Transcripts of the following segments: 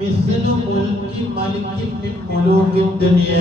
മിസ്ലു മുൽക്കി മലിക്കി മിൻ മുലൂകി ദുനിയ.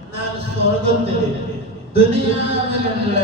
എന്നാൽ സ്വർഗ്ഗത്തിൽ ദുനിയാവിലുള്ള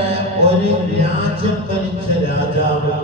ഒരു രാജ്യം ഭരിച്ച രാജാവ്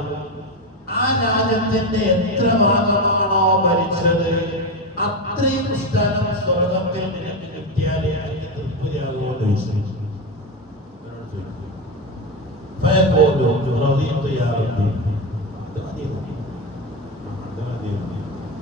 ആ രാജ്യത്തിന്റെ എത്ര ഭാഗമാണോ ഭരിച്ചത് അത്രയും സ്ഥലം സ്വർഗ്ഗത്തിൽ നിനക്ക് കിട്ടിയാൽ എനിക്ക് തൃപ്തിയാകുമെന്ന് വിശ്വസിച്ചു.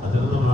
അതൊന്നും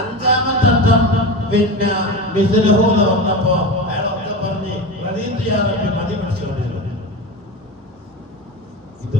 അഞ്ചാമത്തെ പിന്നെ മിസ്ലഹൂന്ന് വന്നപ്പോ അയാളൊക്കെ പറഞ്ഞ് റദീതു മതി പിടിച്ചോണ്ടിരുന്നു. ഇത്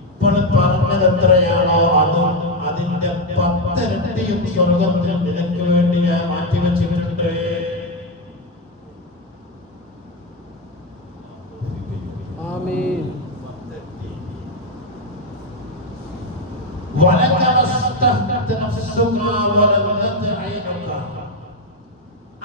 ഇപ്പോൾ പറഞ്ഞത് എത്രയാണോ അതും അതിന്റെ 10 ഇരട്ടിയും സ്വർഗത്തിൽ നിനക്ക് വേണ്ടി ഞാൻ മാറ്റിവെച്ചിട്ടുണ്ട്.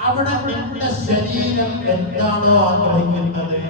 അവിടെ നിന്റെ ശരീരം എന്താണോ ആഗ്രഹിക്കുന്നത്,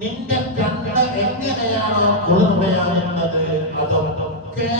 നിന്റെ കണ്ണ് എങ്ങനെയാണോ കുളിർമയാകുന്നത്, അതൊക്കെ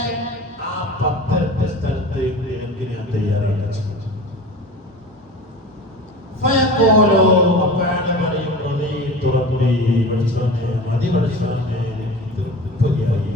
ആ 10 സ്ഥലത്ത് നിനക്ക് ഞാൻ തയ്യാറാക്കി. മതി പഠിച്ചോനെ തൃപ്തിയായി.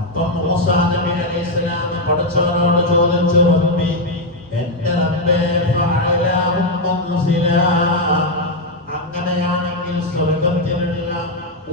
അപ്പം മൂസാ നബി അലൈഹിസ്സലാം പടച്ചവനോട് ചോദിച്ചു, റബ്ബി എന്റെ റബ്ബേ ഫഅലാഹും മുൻസിലാ, അങ്ങനെയാണെങ്കിൽ സ്വർഗ്ഗത്തിലുള്ള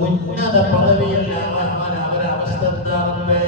ഉന്നത പദവിയുള്ള അവരുടെ അവസ്ഥ എന്താ റബ്ബേ?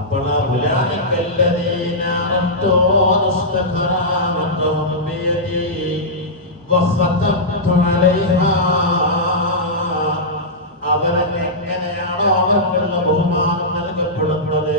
അപ്പോൾ ഉലൈകല്ലദീന റദ്ദൂ മുസ്തഖറാമത്തുഹും ബിയദി വഖതബ്തു അലൈഹാ, അവരെങ്ങനെയാണോ അവർക്കുള്ള ബഹുമാനം നൽകപ്പെടുന്നത്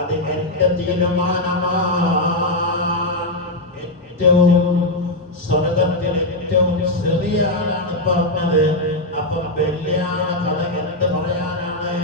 അത് എന്റെ തീരുമാനമാണ്. ഏറ്റവും സ്വർഗത്തിൽ ഏറ്റവും ചെറിയാണ് പറഞ്ഞത്. അപ്പൊ വലിയാണ് കഥ എന്ത് പറയാനാണ്?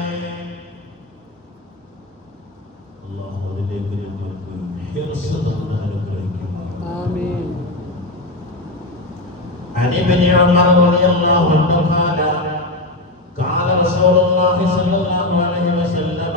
അല്ലാഹുവിലേക്ക് ഞങ്ങൾക്ക് ഹിർസ് തന്ന് അനുഗ്രഹിക്കും. ആമീൻ. عن ابن عمر رضي الله عنه قال رسول الله صلى الله عليه وسلم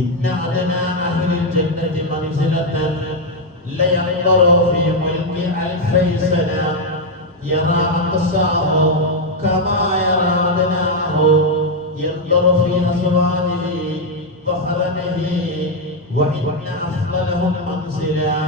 إن أدنى أهل الجنة منزلة لينظر في ملك 1000 سنة يرى أقصاه كما يرى أدناه ينظر في أزواجه وخدمه وإن أفضلهم منزلا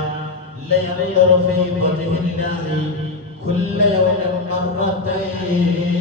لينظر في وجه الله كل يوم مرتين.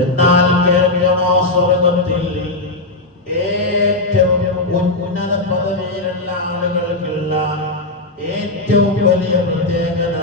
എന്നാൽ കേൾക്കണോ, സ്വർഗത്തിൽ ഏറ്റവും ഉന്നത പദവിയിലുള്ള ആളുകൾക്കുള്ള ഏറ്റവും വലിയ പ്രത്യേകത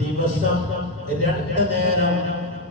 ദിവസം 2 നേരം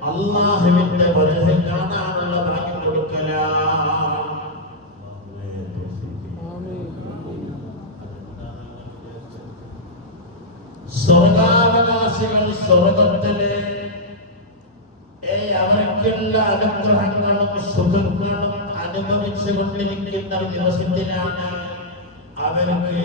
അല്ലാഹുവിന്റെ വജഹ് കാണാനുള്ള ഭാഗ്യം കൊടുക്കലാണ്. സ്വർഗാവകാശികൾ സ്വർഗത്തിലെ അവർക്കുള്ള അനുഗ്രഹങ്ങളും സുഖങ്ങളും അനുഭവിച്ചു കൊണ്ടിരിക്കുന്ന ദിവസത്തിലാണ് അവർക്ക്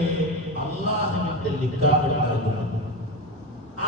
അല്ലാഹുവിന്റെ നിക്കാഹ് ഉണ്ടാകുന്നത്.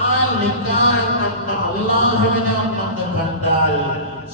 ആ നിക്കാഹ് കണ്ട് അല്ലാഹുവിനെ ഒന്ന് കണ്ടാൽ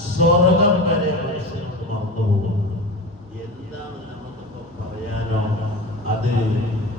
സ്വർഗം വരെ മനസ്സിലേക്ക് വന്നുപോകും. എന്താണ് നമുക്കിപ്പോ പറയാനോ അത്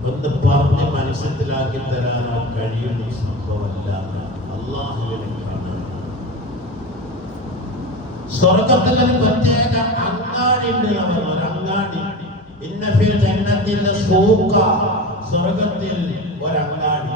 ഒന്ന് പറഞ്ഞ് മനസ്സിലാക്കി തരാനോ കഴിയുന്ന സംഭവമല്ല. അല്ലാഹുവിനെ കാണാൻ സ്വർഗത്തിൽ ഒരു പ്രത്യേക അങ്ങാടി ഉണ്ട്. ഒരു അങ്ങാടി, ഇന്ന ഫിൽ ജന്നത്തിൽ സൂഖ, സ്വർഗത്തിൽ ഒരങ്ങാടി.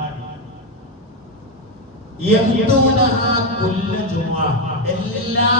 യഹ്ദൂനഹാ കുല്ല ജുമുഅ, എല്ലാ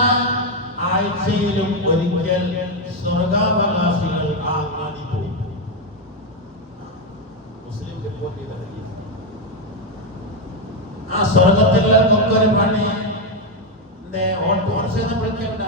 ആഴ്ചയിലും ഒരിക്കൽ സ്വർഗാവകാശികൾ ആ അങ്ങാടി പോകും. മുസ്ലിം റിപ്പോർട്ട് ചെയ്ത ഹദീസ്. ആ സ്വർഗത്തിലെ ഒരു പണി ഓട്ടോറിക്ഷ വിളിക്കണ്ട,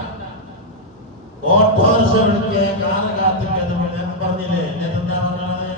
ഓട്ടോറിക്ഷ വിളിക്കുക, കാറ് കാത്തിക്കുക. ഞാൻ പറഞ്ഞില്ലേ എന്താ പറഞ്ഞത്?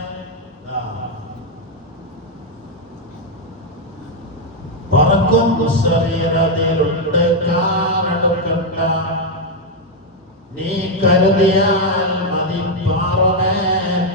പറക്കും ശരീരത്തിലുണ്ട് കാറെടുക്കണ്ട, നീ കരുതിയാൽ മതി പാറമേ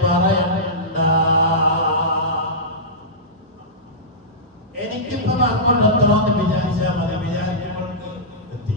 പറയണ്ട. എനിക്കിപ്പോ അങ്ങോട്ടെത്തണമെന്ന് വിചാരിച്ചാൽ മതി, വിചാരിക്കുമ്പോഴേക്ക് എത്തി.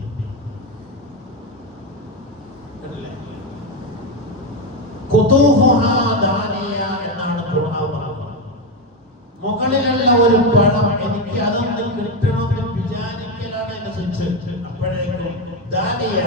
ഖുതൂഫുഹാ ദാനിയ എന്നാണ് ഖുർആൻ പറഞ്ഞത്. മുകളിലുള്ള ഒരു പഴം എനിക്ക് അതൊന്ന് കിട്ടണമെന്ന് വിചാരിക്കലാണ് എന്റെ സ്വിച്ച്. അപ്പോഴേക്കും ദാനിയ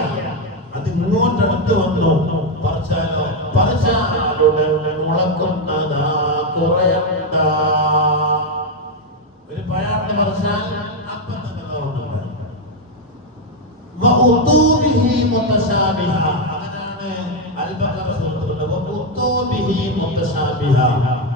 അത് ഇങ്ങോട്ടടുത്ത് വന്നു. പറിച്ചാലോ പറിച്ചാലുടെ മുളക്കുന്നതാ കുറയണ്ട. ഒരു പഴാണ് പറിച്ചാൽ അപ്പം തന്നെ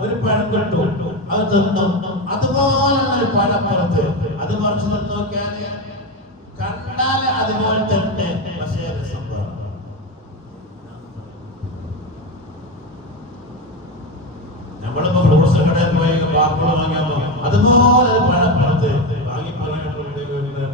ഒരു പഴം കിട്ടും, അത് തിന്നും. അതുപോലെ ഒരു പഴപ്പുറത്ത് അത് പറിച്ചു തിന്നു നോക്കിയാൽ കണ്ടാൽ അതുപോലെ തന്നെ. പക്ഷേ സംഭവം നമ്മളിപ്പോ ഫ്രൂട്ട്സ് കടയിൽ പോയി പാപ്പള വാങ്ങിയപ്പോ അതുപോലെ ഒരു പഴപ്പുറത്ത് വാങ്ങി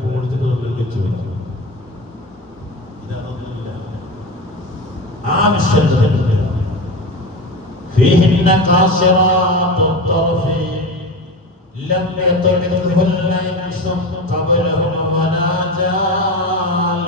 പൊടിച്ചിട്ട് വെച്ചു വെച്ചു. ഇതൊന്നുമില്ല. ആവശ്യം فيهن قاصرات الطرف لم يطمثهن انس قبلهم ولا جان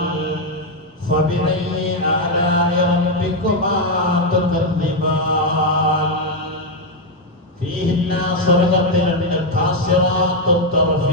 فبأي آلاء ربكما تكذبان فيهن സ്വർഗ്ഗത്തിലുണ്ട് قاصرات الطرف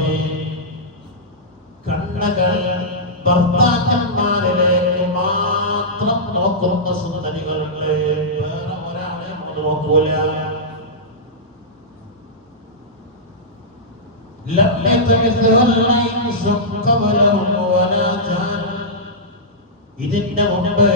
കണ്ണുകൾ ഭർത്താക്കന്മാരിലേക്ക് മാത്രം നോക്കുന്ന സുന്ദരികളുണ്ട്. വേറെ ഒരാളെ നോക്കൂല. ഇതിന്റെ മുമ്പ്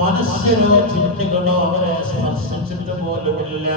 മനുഷ്യരോ ചിന്തകളോ അവരെ സ്പർശിച്ചിട്ട് പോലുമില്ല.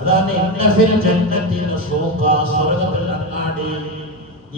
അതാണ് ഇന്നഫിൽ ജന്നത്തിൽ സൂഖ, സ്വർഗ്ഗത്തിൽ അങ്ങാടി.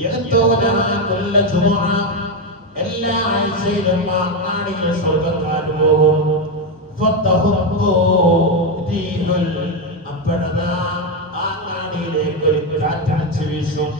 യഅ്തൂന ജുമുഅ, എല്ലാ ആഴ്ചയിലും അങ്ങാടിയിൽ സ്വർഗ്ഗക്കാർ പോകും. ഫതഹബ്ബു ദീഹുൽ, അപ്പഴതാ അങ്ങാടിയിലേക്ക് ഒരു കാറ്റടിച്ച് വീശും.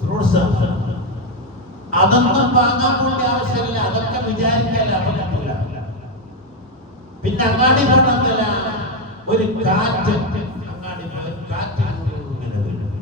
ഫ്രൂട്ട്സ് അതൊന്നും വാങ്ങാൻ പോകേണ്ട ആവശ്യമില്ല, അതൊക്കെ വിചാരിക്കല്ല. അപ്പൊ കിട്ടില്ല. പിന്നെ അങ്ങാടി കൊണ്ടല്ല ഒരു കാറ്റ്, അങ്ങാടി കാറ്റ് ഇങ്ങനെ വരും.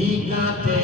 ഈ കാറ്റ്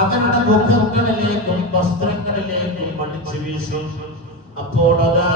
അവരുടെ മുഖങ്ങളിലേക്കും വസ്ത്രങ്ങളിലേക്കും മടിച്ചു വീശും. അപ്പോൾ അതാ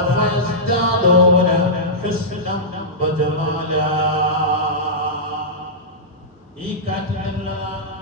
ഈ കാറ്റിനുള്ളതാണ്.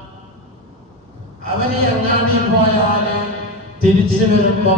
അവരെ അങ്ങാടി പോയാല് തിരിച്ചു വരുമ്പോ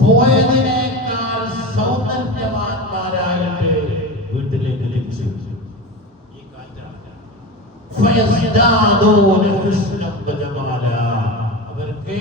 പോയതിനേക്കാൾ സൗന്ദര്യവാന്മാരായിട്ട് വീട്ടിലേക്ക് ലഭിച്ചു. ഈ കാറ്റാണ്. അവർക്ക്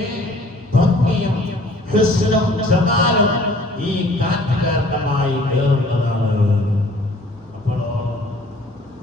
ഭംഗിയും ഹുസ്നും ജമാലും ഈ കാറ്റുകാരണമായി കയറുന്നതാണ്. അപ്പോഴോ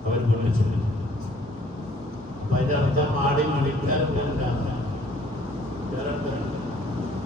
അവർ വിളിച്ചു.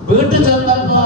വീട്ടിൽ ചെന്നപ്പോ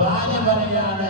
ഭാര്യ പറയാണ്,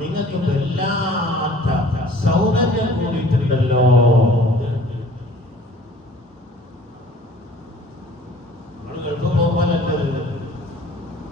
നിങ്ങൾക്ക് വല്ലാത്ത സൗന്ദര്യം കൂടിയിട്ടുണ്ടല്ലോ. ഗൾഫ് പോകുമ്പോഴല്ലത്,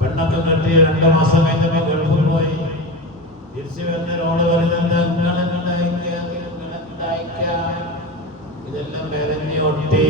പെണ്ണൊക്കെ കെട്ടി 2 മാസം കഴിഞ്ഞപ്പോ ഗൾഫിൽ പോയി തിരിച്ചു വരുന്ന റോഡ് പറയുന്നത് ഇതെല്ലാം മെരഞ്ഞ് ഒട്ടി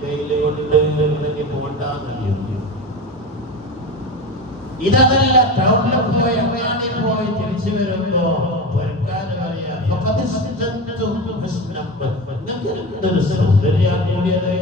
വെയില് കൊണ്ട് പോണ്ടാന്നറിയുന്നു. ഇതല്ല ടൗണിൽ പോയി അങ്ങാടി പോയി തിരിച്ചു വരുമ്പോ പൊരക്കാര് പറയാ ഫഖദ് ഇസ്തൻതും ഹുസ്നം, നിങ്ങൾക്ക് എന്തൊരു സൗന്ദര്യം കൂടിയത്.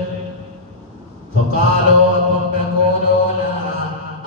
ഫഖാലൂ യഖൂലൂന,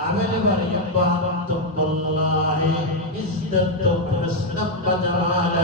അവര് പറയുമ്പോ അൻതും വല്ലാഹി ഇസ്തൻതും ഹുസ്നം വജമാല,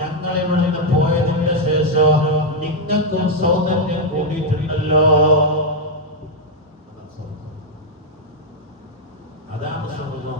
ഞങ്ങൾ ഇവിടുന്ന് പോയതിന്റെ ശേഷം നിങ്ങൾക്കും സൗന്ദര്യം കൂടിയിട്ടുണ്ടല്ലോ. അതാണ് സൗന്ദര്യം.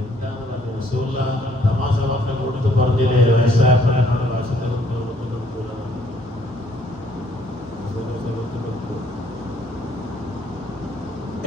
എന്താണ് റസൂലുള്ള തമാശ പറഞ്ഞ കൊടുത്ത് പറഞ്ഞില്ലേ, വയസ്സായപ്പോഴാണ് വയസ്സത്തെ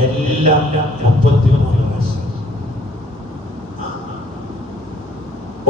എല്ലാം 33 വയസ്സ്.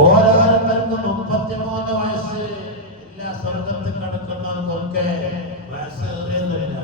ഓരോരുത്തർക്കും 33 വയസ്സ്. എല്ലാ സ്വർഗത്തിൽ കിടക്കുന്നവർക്കൊക്കെ വയസ്സേറിയൊന്നുമില്ല,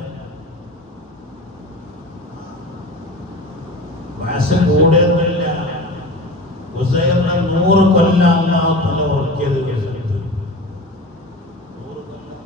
വയസ്സ് കൂടെയൊന്നുമില്ല. ഉസൈറിനെ 100 കൊല്ലം അല്ലാഹു തആല ഉറക്കിയത് കേട്ടിട്ട് 100 കൊല്ലം.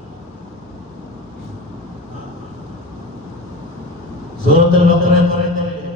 സൂറത്തുൽ ബഖറ പറയുന്നില്ലേ,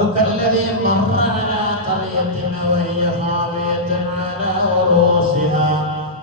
ഔ കല്ലദീ മർറ അലാ ഖറിയത്തിൻ വഹിയ ഖാവിയത്തുൻ അലാ ഉറൂസിഹാ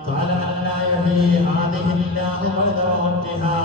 ഖാല അല്ലാ യുഹ്യി ഹാദിഹി അല്ലാഹു ബഅദ മൗതിഹാ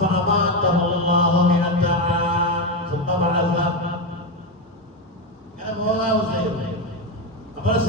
ഫഅമാതഹു അല്ലാഹു മിഅത ആം സുമ്മ ബഅസ.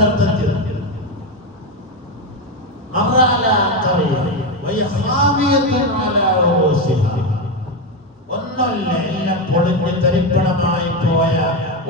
ഒന്നല്ല, എല്ലാം പൊളിഞ്ഞ് തരിപ്പണമായി പോയ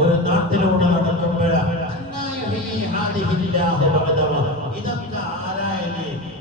ഒരു നാട്ടിലൂടെ നടക്കുമ്പോഴാണ് ഇതൊക്കെ ആരായി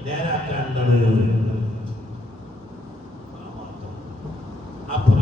നേരാക്കേണ്ടത്. അപ്പം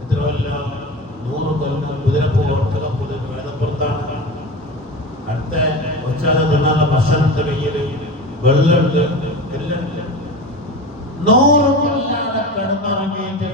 എത്ര കൊല്ലം? 100 കൊല്ലം. കുതിരപ്പുറത്താണ്. അടുത്ത ഒച്ചാതെ തിന്നാതെ ഭക്ഷണത്തെ കയ്യിൽ വെള്ളമുണ്ട്, എല്ലാം 100 കൊല്ലാണ് കിടന്നിറങ്ങിയിട്ട്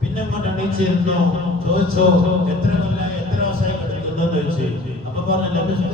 പിന്നെ എണീച്ചിരുന്നു. ചോദിച്ചോ എത്ര കൊല്ലം, എത്ര ദിവസമായി കിടക്കുന്നത് ചോദിച്ചു. അപ്പൊ പറഞ്ഞു ലഭിച്ചു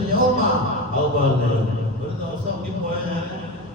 ഒരു ദിവസം പോയാൽ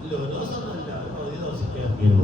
ഇല്ല, ഒരു ദിവസം ഒന്നുമില്ല, 10 ദിവസമൊക്കെ ഇറങ്ങിയിരുന്നു.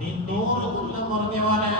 നീ 100 കൊല്ലം ഉറങ്ങിയവനെ.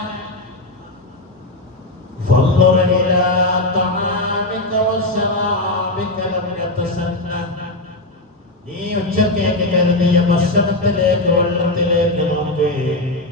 നീ ഉച്ചക്കേക്ക് കരുതിയ ഭക്ഷണത്തിലേക്ക്, വെള്ളത്തിലേക്ക് നോക്ക്,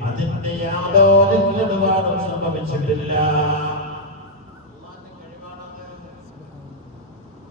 അതിന്റെ യാതൊരു കേടുപാടും സംഭവിച്ചിട്ടില്ല.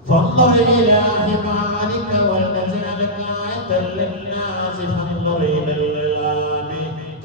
فانظر إلى حمارك ولنجعلك آية للناس فانظر إلى العظام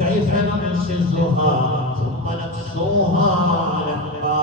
كيف ننشزها ثم نكسوها لحما.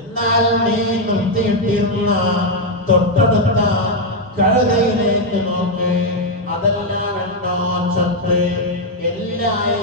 എന്നാൽ നീ നിർത്തിയിട്ടിരുന്ന തൊട്ടടുത്ത കഴുതയിലേക്ക് നോക്ക്, അതെല്ലാം എണ്ണോ ചത്ത് എല്ലായി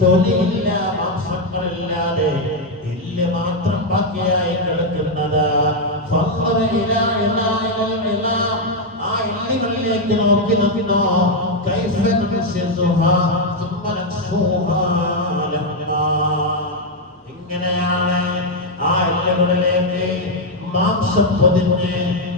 തൊലിയില്ല, മാംസങ്ങളില്ലാതെ എല്ല് മാത്രം ബാക്കിയായി കിടക്കുന്നത്. ആ എല്ലുകളിലേക്ക് നോക്കി നോക്കിനോ. ഇങ്ങനെയാണ് ആ എല്ലുകളിലേക്ക് മാംസം പൊതിഞ്ഞ്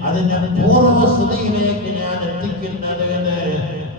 അതിന്റെ പൂർവസ്ഥിതിയിലേക്ക് ഞാൻ എത്തിക്കുന്നത് എന്ന്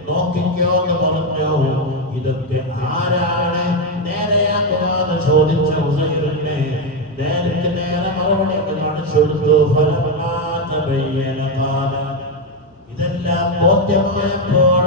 നോക്കിക്കോ എന്ന് പറഞ്ഞു. ഇതൊക്കെ ആരാണ് നേരെയാക്കുക എന്ന് ചോദിച്ച ഉസൈറിനെ നേർക്ക് നേരെ മറുപടി കാണിച്ചു കൊടുത്തു. ഇതെല്ലാം ബോധ്യമായപ്പോൾ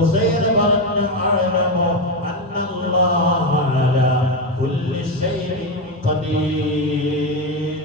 ഉസൈർ പറഞ്ഞു, അഅലമു അന്നല്ലാഹ അലാ കുല്ലി ശൈഇൻ ഖദീർ.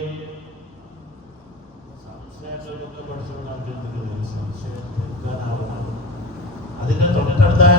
സംശയങ്ങളൊക്കെ പഠിച്ചുകൊണ്ടാണ് സംശയം. അതിന്റെ തൊട്ടടുത്തായ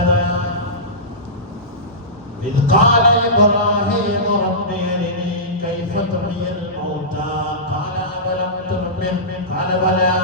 إذ قال إبراهيم رب أرني كيف تحيي الموتى قال أولم تؤمن قال بلى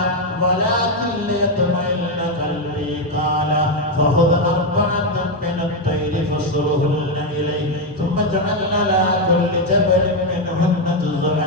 ولكن ليطمئن قلبي قال فخذ 4 من الطير فاصرهن إليك ثم اجعل على كل جبل منهن جزءا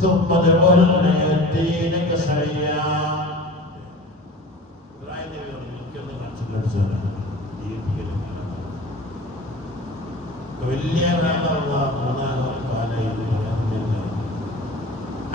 ثم ادعهن يأتينك سعيا. വലിയ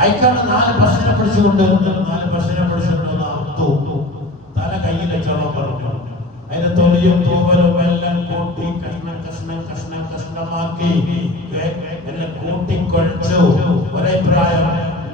അയക്കാണ് 4 പശുവിനെ പിടിച്ചുകൊണ്ട് 4 പശുവിനെ പിടിച്ചുകൊണ്ട് അർത്തു തല കയ്യിൽ വെച്ചോളം പറഞ്ഞു. അതിന്റെ തൊലിയും തൂവലും എല്ലാം കൂട്ടി കഷ്ണമാക്കി എല്ലാം കൂട്ടിക്കൊഴിച്ചു. ഒരഭിപ്രായം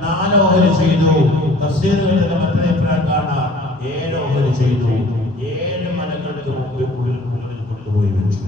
4 ഓഹരി ചെയ്തു. തഫ്സീറുകളിൽ മറ്റൊരഭിപ്രായം കാണാം 7 ഓഹരി ചെയ്തു. 7 മലകൾക്ക് മുമ്പിൽ ഉള്ളിൽ കൊണ്ടുപോയി വെച്ചു.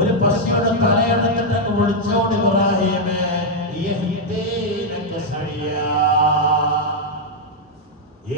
ഒരു പശുവിടെ തലയെടുത്തിട്ട് വിളിച്ചോണ്ട് ഇബ്രാഹിമേ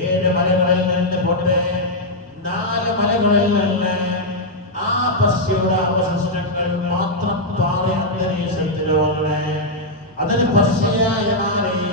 7 മലകളിൽ നിന്ന് പൊട്ടെ 4 മലകളിൽ നിന്ന് ആ പശുവിടെ അവശിഷ്ടങ്ങൾ മാത്രം പാറി അന്തരീക്ഷത്തിലുണ്ട്. അതിന് പശയായ മാറി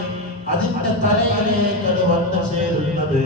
അതിന്റെ തലയിലേക്ക് അത് വന്നു ചേരുന്നത്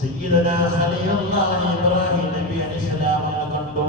സയ്യിദുനാ ഖലീലുല്ലാഹി ഇബ്രാഹിം നബി അലൈഹിസ്സലാം കണ്ടു.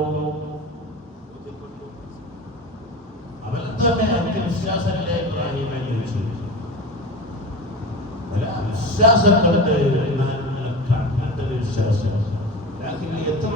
അവന്റെ വിശ്വാസത്തിലെ ഇബ്രാഹിം ചോദിച്ചു, വിശ്വാസങ്ങളുടെ വിശ്വാസം എത്ര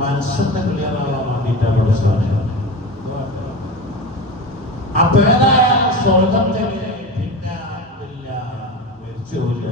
മനസ്സിന്റെ ക്ലിയറാവാൻ വേണ്ടിയിട്ടാണ് പഠിച്ചത്. ആ പേരായ സ്വർഗത്തില് പിന്നെ മരിച്ചില്ല,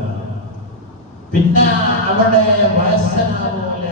പിന്നെ അവിടെ വയസ്സനാവൂല.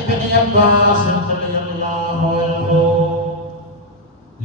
ابن عباس رضي الله عنه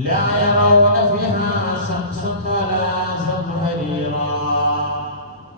لا يرون فيها شمسا ولا زمهريرا.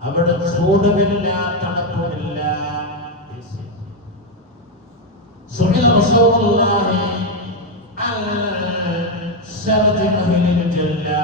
അവിടെ ചൂടുമില്ല തണുപ്പുമില്ല. سئل رسول الله عن شرط أهل الجنة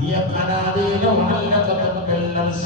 هي قناديل معلقة باللبس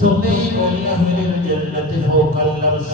تضيء لأهل الجنة فوق اللبس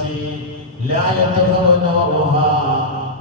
لا يطفئ نورها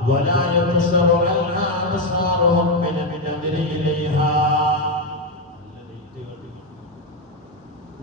ولا يبصر عنها أبصارهم من النظر إليها.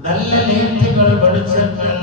നല്ല നീതികൾ വെളിച്ചങ്ങൾ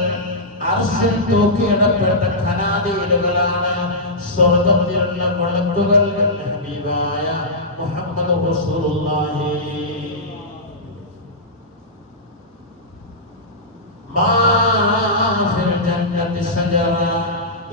അർശിൽ തൂക്കിയിടപ്പെട്ട ഖനാദീലുകളാണ് സ്വർഗ്ഗത്തിലുള്ള വിളക്കുകൾ എന്ന് ഹബീബായ മുഹമ്മദ് റസൂലുള്ളാഹി. മാ ഫിൽ ജന്നത്തി ശജറ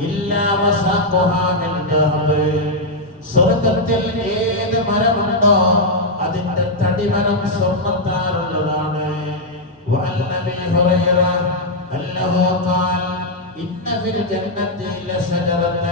ഇല്ലാ വസഖുഹാ മിൻ ദഹബ്. സ്വർഗ്ഗത്തിൽ ഏത് മരമുണ്ടോ അതിന്റെ തടിമരം സ്വർണ്ണത്താലുള്ളതാണ്. وعن أبي هريرة أنه قال إن في الجنة لشجرة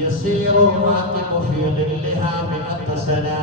يسير الراكب في ظلها 100 سنة.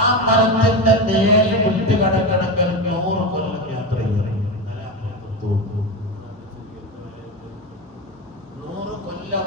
ആ മരത്തിന്റെ നേരെ വിട്ടുകടക്കണമെങ്കിൽ 100 കൊല്ലം യാത്ര ചെയ്യണം. 100 കൊല്ലം.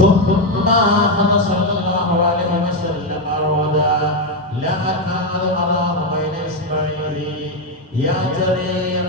ثم صلى الله عليه وسلم رودا لا كان أراه بين إصبعيه يا جرير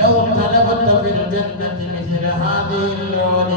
لو طلبت في الجنة مثل هذه اللون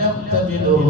لم تجده.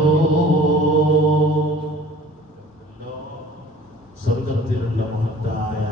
സ്വർഗ്ഗത്തിലുള്ള മഹത്തായ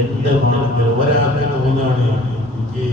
എന്റെ മണത്തിൽ ഒരാൾക്ക് തോന്നാണ് എനിക്ക്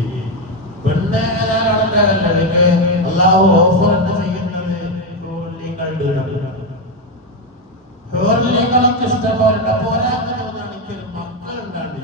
പെണ്ണേകാലുണ്ടാകല്ലേ അള്ളാഹു ഓഫർ ചെയ്യുന്നത് ഹോർലികളൊക്കെ ഇഷ്ടംപോലെ. അപ്പൊ ഒരാൾക്ക് തോന്നാണ് എനിക്കൊരു മക്കളുണ്ടാണ്ട്.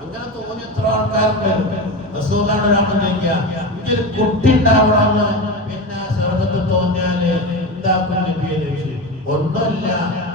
അങ്ങനെ തോന്നി എത്ര ആൾക്കാരുണ്ട്. റസൂലാണ് ചോദിക്കുക എനിക്കൊരു കുട്ടി ഉണ്ടാവണമെന്ന് പിന്നെ സ്വർഗത്തിൽ തോന്നിയാല് എന്താക്കും നബിയെ ചോദിച്ചു. ഒന്നുമില്ല,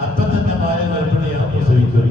അപ്പൊ തന്നെ ഭാര്യ ഗർഭിണിയാ പ്രസവിക്കും.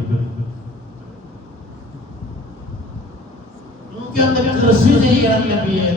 കൃഷി ചെയ്യണം നബിയെ.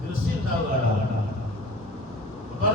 കൃഷി ഉണ്ടാവുകയാണ്.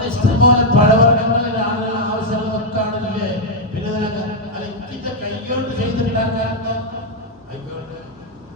ഇഷ്ടംപോലെ പഴവർഗ്ഗങ്ങളിൽ ആളുകൾ ആവശ്യമുള്ളതൊക്കെ കാണില്ലേ. പിന്നെ എനിക്കിന്റെ കൈകൊണ്ട് ചെയ്തിട്ടുണ്ടാക്കാറുണ്ട്. ആയിക്കോട്ടെ,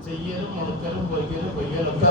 ചെയ്യലും മുളക്കലും കൊയ്യലും ഒക്കെ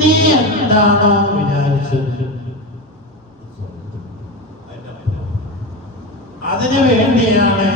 നീ എന്താണോ വിചാരിച്ചത് അതിനു വേണ്ടിയാണ്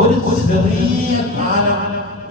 ഒരു ചെറിയ കാലം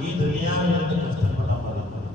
ഈ ദുനിയാവിൽ നിന്ന് കഷ്ടപ്പെടാൻ പറയുന്നത്.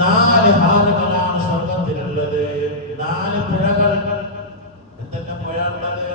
നാല് ഹാറുകളാണ് സ്വർഗത്തിലുള്ളത്. 4 പുഴകൾ. എന്തൊക്കെ പുഴ ഉള്ളത്?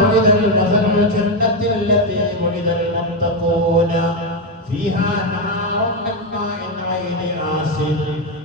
وعد المثل الجنة التي وعد المتقون فيها أنهار من ماء غير آسن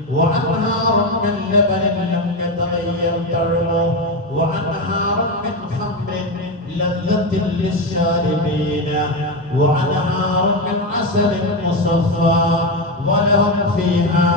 وأنهار من لبن لم يتغير طعمه وأنهار من خمر لذة للشاربين وأنهار من عسل مصفى ولهم فيها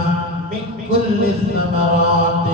من كل الثمرات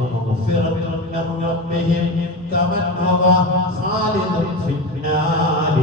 ومغفرة من ربهم كمن هو خالد في النار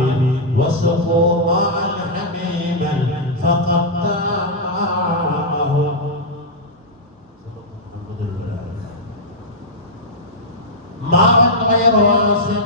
وسقوا ماء حميما فقطع معهم ماء غير واسع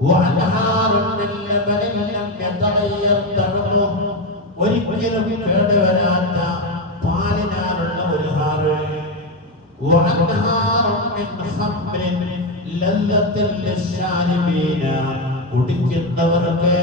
وأنهار من لبن لم يتغير طعمه ഒരിക്കലും കേടുവരാത്ത പാലിനാലുള്ള ഒരു ഹാറ് وأنهار من خمر لذة للشاربين കുടിക്കുന്നവർക്ക്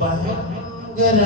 ഭയങ്കര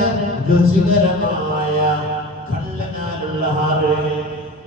രുചികരമായ കള്ളനാലുള്ള ഹാറ്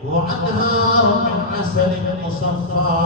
وأنهار من عسل مصفى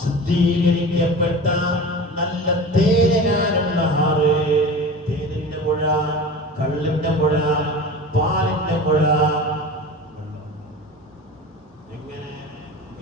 ശുദ്ധീകരിക്കപ്പെട്ട നല്ല തേനിനാലുള്ള ഹാറ് തേനിന്റെ പുഴ കള്ളിന്റെ പുഴ പാലിന്റെ പുഴ എങ്ങനെ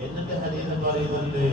എന്നിട്ട് ഹദീസ് പറയുന്നുണ്ട്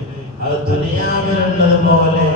അത് ദുനിയാവിലുള്ളത് പോലെ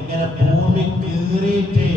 ഇങ്ങനെ ഭൂമി കീറിയിട്ട്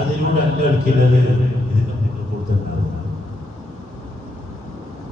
അതിലൂടെ അല്ല ഒഴിക്കുന്നത് ഇതിന്റെ കൊടുത്തിട്ടുണ്ടാവും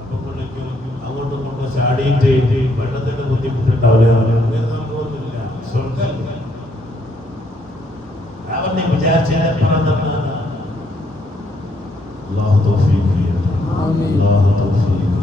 അപ്പൊ അങ്ങോട്ടും ഇങ്ങോട്ടും ചാടിയിട്ട് വെള്ളത്തിന്റെ ബുദ്ധിമുട്ടുണ്ടാവില്ല സംഭവമൊന്നുമില്ല സ്വർഗം അവനെ വിചാരിച്ചത് الله توفيق آمين الله توفيق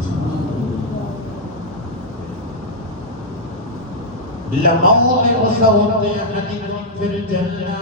لموضع صوت أحدكم في الجنة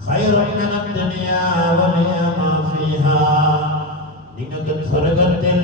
خير من الدنيا وما فيها നിങ്ങൾക്ക് സ്വർഗ്ഗത്തിൽ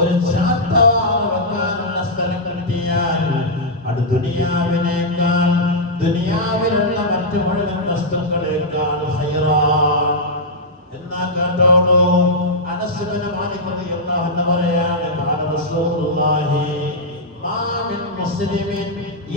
ഒരു ചാട്ടവാറക്കാനുള്ള സ്ഥലം കിട്ടിയാൽ അത് ദുനിയാവിനേക്കാൾ ദുനിയാവിലുള്ള മറ്റു മുഴുവൻ വസ്തുക്കളേക്കാൾ ഹൈറാൻ എന്നാ കേട്ടോളൂ അനസ് ബിൻ മാലിക് റളിയല്ലാഹു അൻഹു പറയാണ് ഖാല റസൂലുള്ളാഹി മാ മിൻ മുസ്ലിമിൻ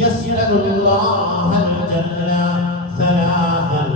യസ്അലുല്ലാഹൽ ജന്ന സലാസൻ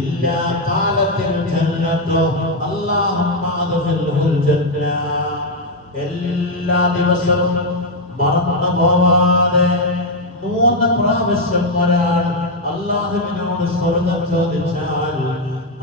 ഇല്ലാ ഖാലത്തിൽ ജന്നത്തു അല്ലാഹുമ്മ അദ്ഖിൽഹുൽ ജന്ന എല്ലാ ദിവസവും മറന്നു പോവാതെ 3 പ്രാവശ്യം ഒരാൾ അല്ലാഹുവിനോട് സ്വർഗ്ഗം ചോദിച്ചാൽ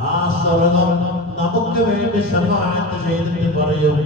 ആ സ്വർഗ്ഗം നമുക്ക് വേണ്ടി ശഫാഅത്ത് ചെയ്തിട്ട് പറയും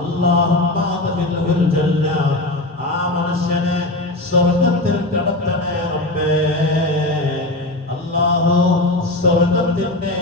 അല്ലാഹുമ്മ അദ്ഖിൽഹുൽ ജന്ന ആ മനുഷ്യനെ സ്വർഗ്ഗത്തിൽ കടത്തണേ റബ്ബേ അല്ലാഹു സ്വർഗ്ഗത്തിന്റെ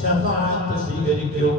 ശഫാഅത്ത് സ്വീകരിക്കും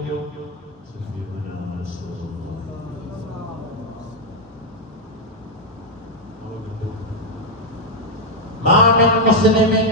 മാ മിൻ മുസ്ലിമിൻ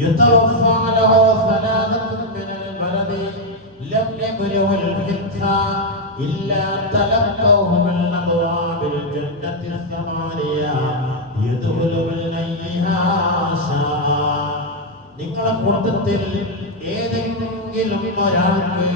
يتوفى له 3 من البلد لم يبلغ الحنثى إلا تلقوه من أبواب الجنة 8 يدخل من أيها شاء നിങ്ങളെ കൂട്ടത്തിൽ ഏതെങ്കിലും ഒരാൾക്ക്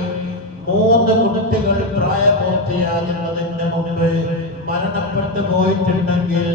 3 കുട്ടികൾ പ്രായപൂർത്തിയാകുന്നതിന് മുമ്പ് മരണപ്പെട്ടു പോയിട്ടുണ്ടെങ്കിൽ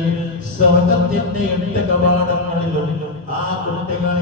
സ്വർഗ്ഗത്തിന്റെ 8 കവാടങ്ങളിലും ആ കുട്ടികൾ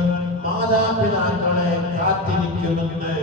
മാതാപിതാക്കളെ കാത്തിരിക്കുമെന്ന്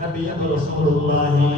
ഹബീബ് റസൂലുള്ളാഹി.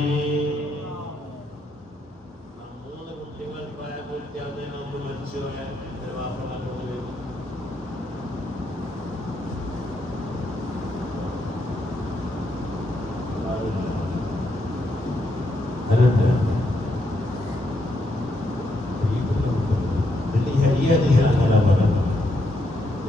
3 കുട്ടികൾ പ്രായപൂർത്തിയാകുന്നതിന് മുമ്പ് മരിച്ചുപോയാൽ ഒരു വാപ്പയുടെ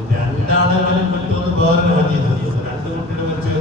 രണ്ടാളുകളും കിട്ടുമെന്ന് വേറൊരു ഹദീസ് 2 കുട്ടികളെ വെച്ച്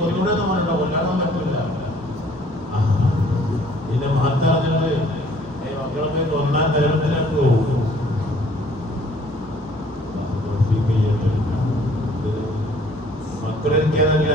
കൊല്ലൂടെ നമ്മളുണ്ടോ കൊല്ലാടാൻ പറ്റില്ല ഇതിന്റെ മഹത്താജങ്ങള് മക്കളെ കൊല്ലാൻ തരത്തിലേക്ക് പോകും മക്കളെനിക്കതല്ല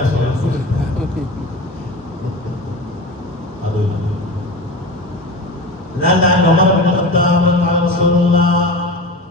لأن عمر بن الخطاب قال رسول الله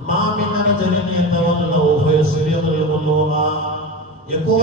ما من رجل يتولى فيصبغ الوضوء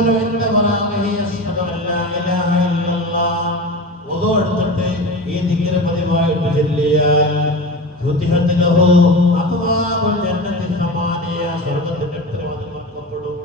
ويقول عند فراغه أشهد أن لا إله إلا الله وضوء എടുത്തിട്ട് ഈ ദിക്ർ പതിവായിട്ട് ചൊല്ലിയാൽ فتحت له أبواب الجنة الثمانية സ്വർഗ്ഗത്തിന്റെ വാതിൽ തുറക്കപ്പെടും.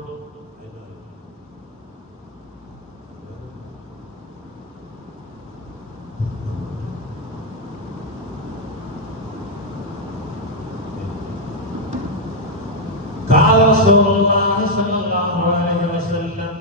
قال رسول الله صلى الله عليه وسلم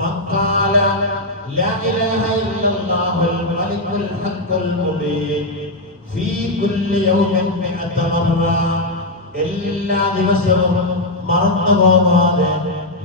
من قال لا إله إلا الله الملك الحق المبين في كل يوم 100 مرة എല്ലാ ദിവസവും മറന്നു പോകാതെ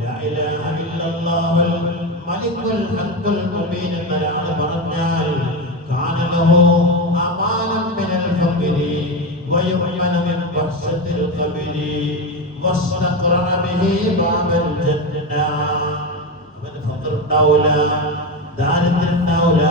لا إله إلا الله الملك الحق المبين എന്നൊരാൾ പറഞ്ഞാൽ كان له أمانا من الفقر ويؤمن من وحشة القبر واستقرأ به باب الجنة من فقر ഉണ്ടാവില്ല, ദാരിദ്ര്യം ഉണ്ടാവില്ല,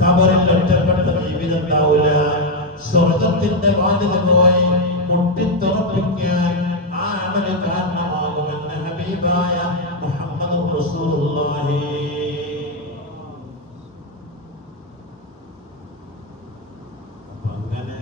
ഖബറിൽ ഒറ്റപ്പെട്ട ജീവിതം ഉണ്ടാവില്ല. സ്വർഗത്തിന്റെ വാതിൽ പോയി മുട്ടിത്തുറപ്പിക്കാൻ ആ അമല് കാരണമാകുമെന്ന് ഹബീബായ മുഹമ്മദ് റസൂലുള്ളാഹി. അങ്ങനെ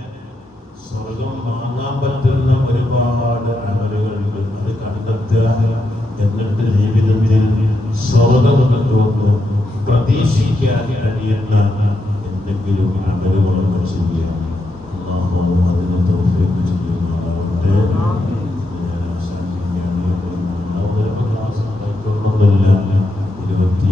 സ്വർഗം വാങ്ങാൻ പറ്റുന്ന ഒരുപാട് അമലുകളുണ്ട്. അത് കണ്ടെത്തുക, എന്നിട്ട് ജീവിതത്തിൽ സ്വർഗം കിട്ടുമെന്ന് പ്രതീക്ഷിക്കാൻ കഴിയുന്ന എന്തെങ്കിലും അമലുകളൊക്കെ ചെയ്യുക. അല്ലാഹു അതിന് തൗഫീഖ് ചെയ്യുമാറാവട്ടെ.